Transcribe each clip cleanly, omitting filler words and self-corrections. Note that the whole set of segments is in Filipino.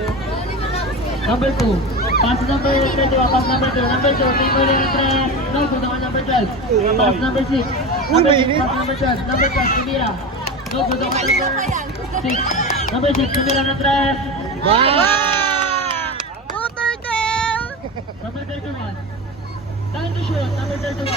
Number 2. Pass number 21. Pass number 2. Number 2. Team winning in 3. No, go down number 12. Pass number 6. Number 6. Pass number 12. Number 12. Tumira. No, go down number 6. Number 6. Tumira ng 3. Wow! Go Turtle! Number 31. Time to shoot. Number 31.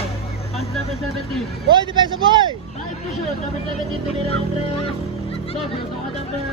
Pass number 17. Boy, depensa boy! Time to shoot. Number 17. Tumira ng 3. No, go down number...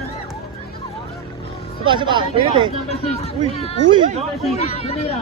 Siapa? Pinit eh. Number 6. Uy! Uy! Number 6. Tumira.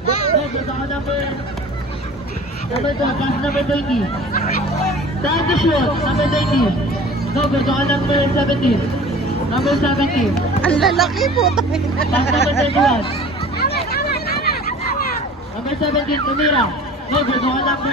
No, go down number 2. Pass number 20. Time to shoot. Number 20. No, go down number 17. Number 17. Ang lalaki po. Pass number 31. Number 17, Tumira. No, go down number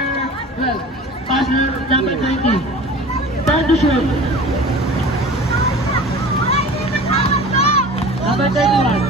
12. Pass number 20. Time to shoot. Number 31.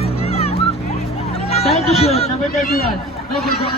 Time to shoot. Number 31. No, go down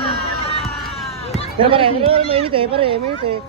Pero pare, mainit eh, pare, mainit eh.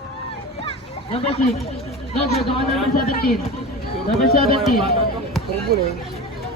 number 6. No, go down number 17. Number 17. Turbul eh.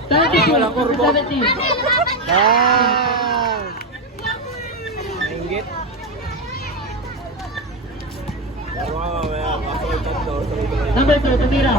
Time to shoot. Number 17. Bang! Mainggit. Number 2, Tumira.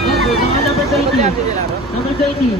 No, go down number 20. Number 20.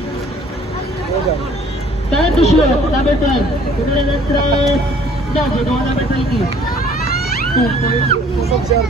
Time to shoot. Number 12. Tumira ng 3. No, go down number 20. 2 points. Susok siya.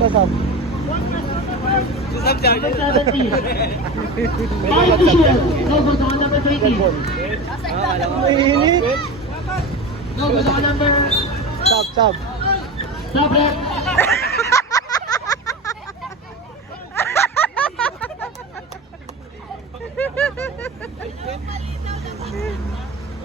Sasab. Number 17. Time to shoot. No, go down number 20. Mainit. No, go down number... Sab, sab. Stop it.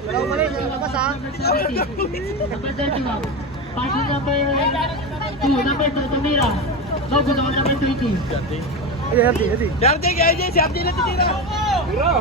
Dalaw mali, labas ha. Number 31. Passing number 2. Number 2, Tumira. No, go down number 20. Hadi.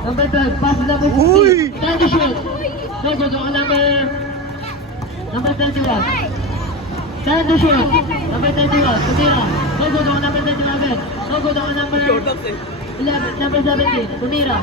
Number 12, pass number 16. Uy! Time to shoot. No, go down number 21. Time to shoot. Number 31, Tumira. No, go down number 11. No, go down number 11. Number 17, Tumira.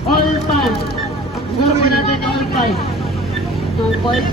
All 5. Score mo natin all 5. 2 points.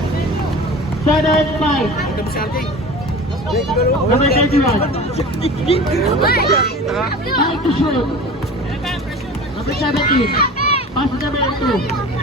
7-5. Number 31. Time to shoot. Number 17. Pass number 2.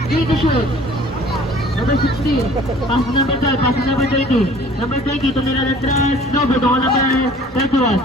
3 to shoot. Number 16. Pass number 12. Pass number 20. Number 20. Tumira ng 3. No, go down number 31.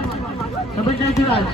Number 31.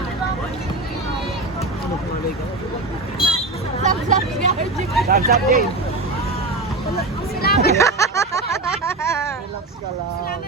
Sab, Jay. Relax ka lang.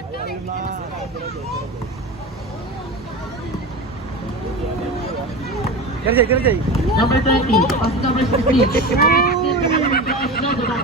Kerja. Number 20. Pass number 16. No, go down.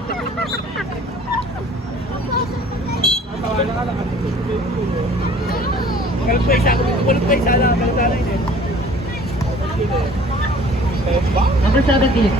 Number 17.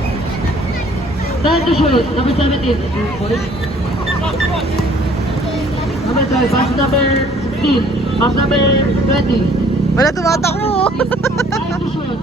Time to shoot. Number 17. Number 12. Pass number 16. Pass number 20. Wala tumatakbo. Time to shoot.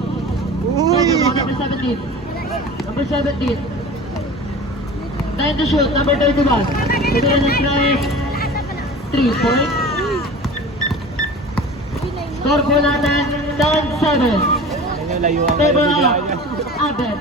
Uy! Number 17. Number 17. Time to shoot. Number 31. Tumira ng 3 points. Score po natin 10-7. Favor out. Abed.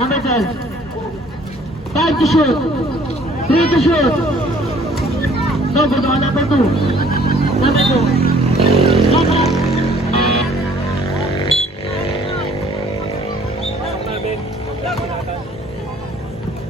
Number 12. Time to shoot. 3 to shoot. No, go down number 2. Number 2. Number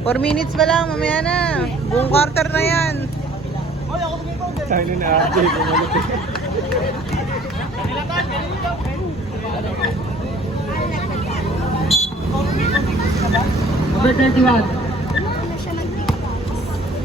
4 minutes pa lang, mamaya na. Buong quarter na yan. Tayo na ate. Number 31.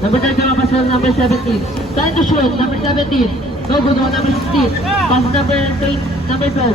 Number 31, pass number 17. Time to shoot. Number 17. No, go down number 16. Pass number 3, number 12.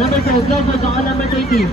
Number 12. No, go down number 20.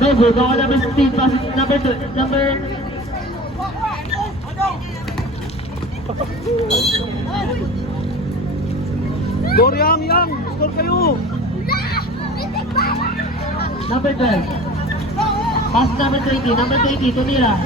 No, go down number 16. Pass number 2. Number... Score yang, score kayo. Number 12. Pass number 20. Number 20, tumira.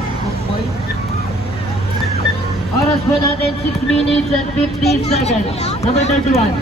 Oras po natin, 6 minutes and 50 seconds. Number 31.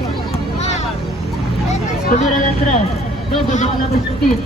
Tumira ng 3. No, good ako number 16.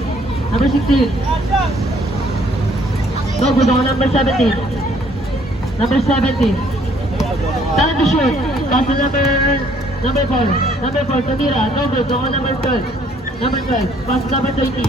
Number 16. No, good ako number 17. Number 17. Time to shoot. Pass to number 4. Number 4, tumira. No, good ako number 12. Number 12. Pass to number 20.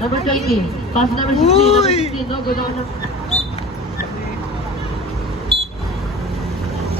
Number 20. Pass to number 16. Number 16. No, good ako number...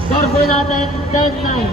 Score po natin, 10-9.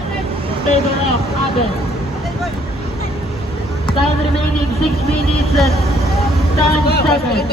Favor of Abel. Time remaining, 6 minutes and 10 seconds.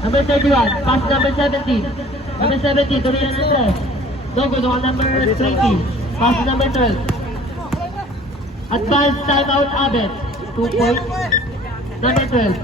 Number 31, pass number 17. Number 17, tumira ng 3. No good on number 20. Pass number 12. Advanced timeout Abel. 2 points. Number 12.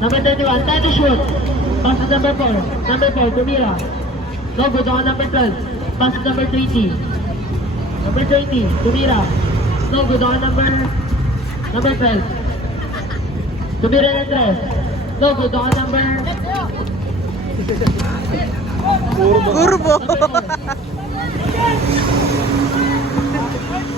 Number 31, time to shoot. Pass number 4. Number 4, tumira. No good on number 12. Pass number 20. Number 20, tumira. No good on number 12. Tumira ng 3. No good on number... Kurbo.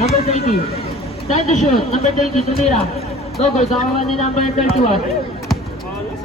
Number 20. Time to shoot. Number 20, tumira. No good on number 31.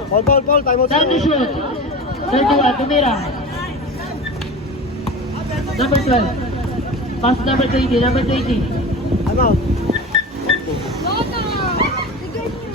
Paul, time out. Time to shoot. 31, tumira. Number 12. Pass number 20, number 20. Time out.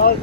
Paul.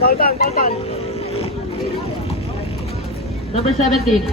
Number 17.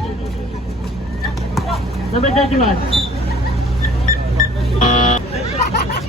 Number 31.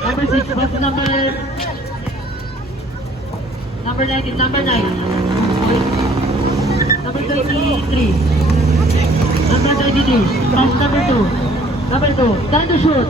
Number 6, pass number 19, number 9. Number 23. Number 23, pass number 2. Number 2, time to shoot.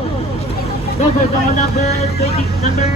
Go good on number 20, number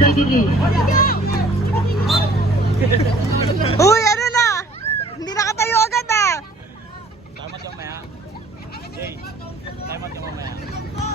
23. Uy, ano na? Hindi nakatayo agad ah.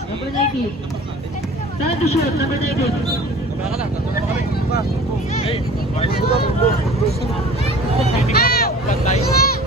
Number 19. Time to shoot, number 19.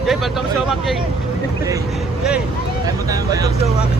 Jay, baltong sumak, Jay. Jay, baltong sumak.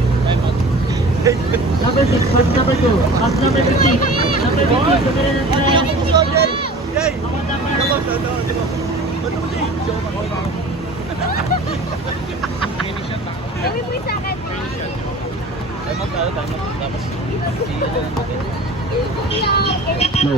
Number 6, pass number 2. Pass number 15. Number 15, tumira ng 3. Jay, Sabi mo sa akin. No.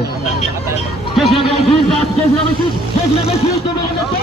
Just number 6, just number 6, just number 6, tumira ng 3.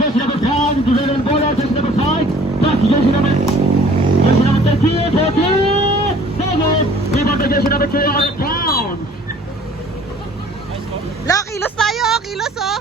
Just number 5, tumira ng bola, just number 5. Pass just number 13, 14. Seven. Rebound by just number 2 out of bounds. La, kilos tayo, kilos oh.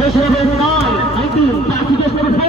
Just number 9, 19, pass to just number 4.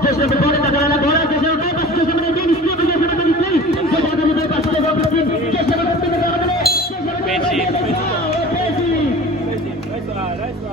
Just number 4, tagala ng bola, just number 5, pass to just number 19, skip to just number 23. Just number 23, pass to just number 15. Just number 15, nagkakamali. Just number 15,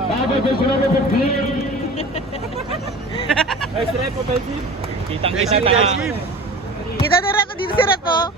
Bago just number 15. Nice rep po, Benji. Kitang-kita tayo. Kita ni Rep, dito si Rep oh.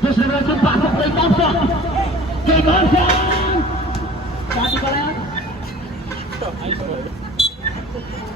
Just number 2, pasok kay Thompson. Kay Thompson! Dati ka lang?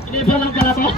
Iniba lang pala to.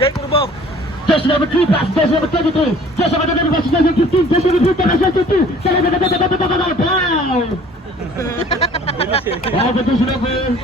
Jay, kurbo. Just number 3, pass, just number 23. Just number 23, pass, just number 15. Just number 15, pass, just 22. Just number 22, down! Bago just number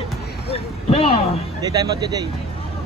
4. Jay, time out ka, Jay.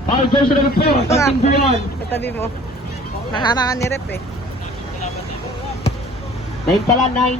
Bago just number 4, tating buwan. Katabi mo. Naharangan ni Rep eh. 9 pala, 9.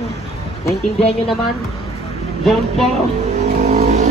Naintindihan nyo naman. Zone 4.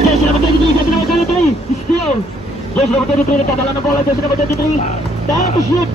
Just number 23, just number 23. Still. Just number 23, nagkakala ng bola. Just number 23. Down to shoot.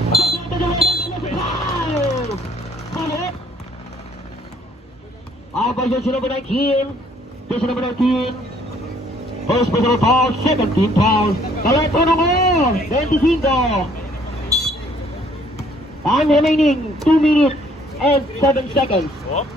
Balik. Abay just number 19. Just number 19. First personal foul, 17 fouls. Kalento na ko. 25. Time remaining, 2 minutes and 7 seconds.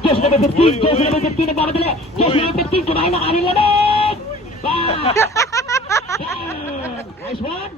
Just number 15, just number 15, nagmamadali. Just number 15, kumain na kanin lamig! Bang! Bang! Nice one!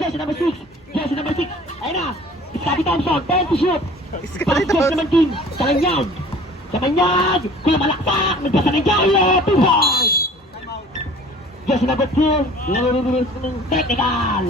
Just number 6, just number 6. Ayun na, Scotty Thompson, 10 to shoot. Scotty Just Thompson. 17, sa kanyag. Sa kanyag, kung malakpak, nagpasa ng Jayo, 2 points! Just number 2, technical!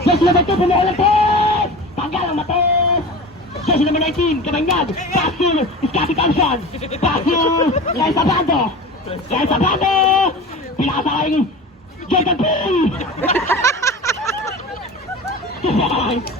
Just number 2, pumuha ng test! Tanggal ang mates! Just number 19, Kamanyag! Pass to Scotty Thompson! Pass to Guys Abando! Guys Abando! Pinasa kay Jordan Poole! 2 points!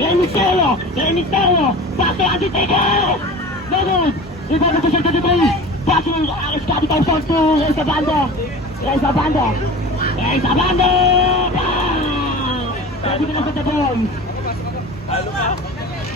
Rey Misterio! Pass to Andy Taker! No good! Rebound to Jordan Poole! Pass to Scotty Thompson to Guys Abando! Guys Abando! Guys Abando! Pwede ka na sa tabon!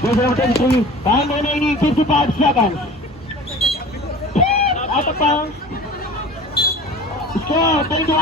There's number 23. Time remaining 55 seconds. Out of bounds. Score, 21.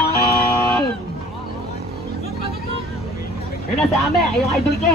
Yun na sa ame, yung idol ko.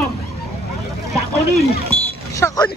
Shaq O'Neal. Siya ko 8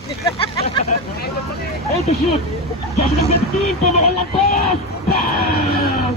to shoot. Just number 15, pumakal ng pass. Bang!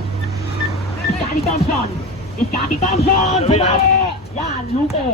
Scotty Thompson. Scotty Thompson, pumali. Yan, lupe.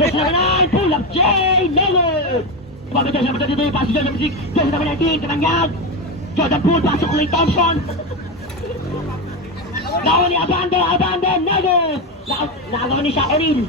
Just number 9, pull up, Jay Miller! Kumabit Just number 22, pass to Just number 6, Just number 19, Kamanyag! Jordan Poole, pass to Clay Thompson! Nakaw ni Abando, Miller! Nakaw ni Shaq O'Neal!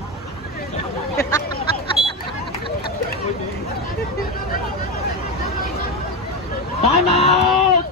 Time out!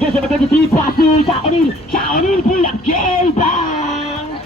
Just number 23, pass to Shaq O'Neal! Shaq O'Neal, pull up, Jay! Bang!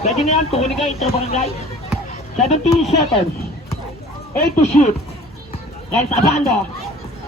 Pwede na yan, kukunin ka, intro barangay. 17 seconds. 8 to shoot. Guys, Abando.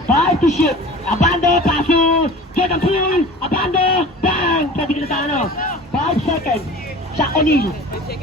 5 to shoot. Abando, pass to Jordan Poole. Abando, bang! Pwede ka na sa ano. 5 seconds. Shaq O'Neal.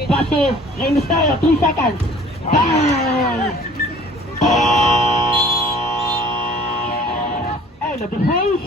Pass to Rey Mysterio, 3 seconds. Bang! End of the first.